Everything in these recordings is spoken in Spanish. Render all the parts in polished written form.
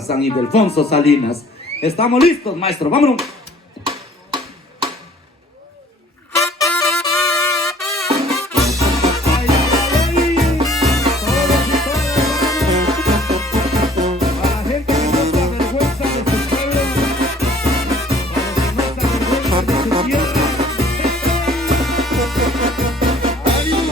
San Ildefonso Salinas. Estamos listos, maestro, vámonos.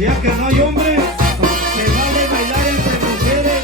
Ya que no hay hombres, se vale bailar entre mujeres,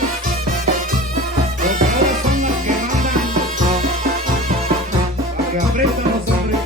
porque ahora son las que mandan, para que aprendan los hombres.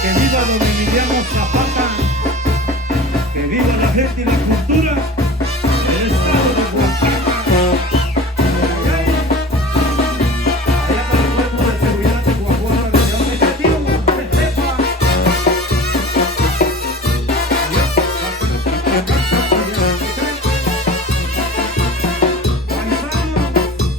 Que viva don Emiliano Zapata, que viva la gente y la cultura del estado de Oaxaca. Allá para el cuerpo de seguridad de Oaxaca, desde donde te digo, con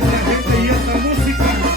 esa gente y esta música.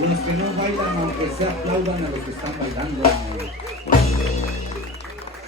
Los que no bailan, aunque se aplaudan a los que están bailando.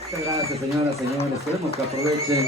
Muchas gracias, señoras, señores. Esperemos que aprovechen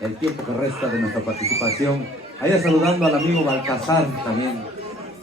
el tiempo que resta de nuestra participación. Allá saludando al amigo Balcazar también.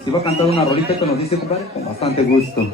Si va a cantar una rolita que nos dice, compadre, con bastante gusto.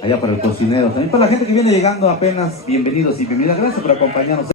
Allá para el cocinero. También para la gente que viene llegando apenas, bienvenidos y bienvenidas. Gracias por acompañarnos.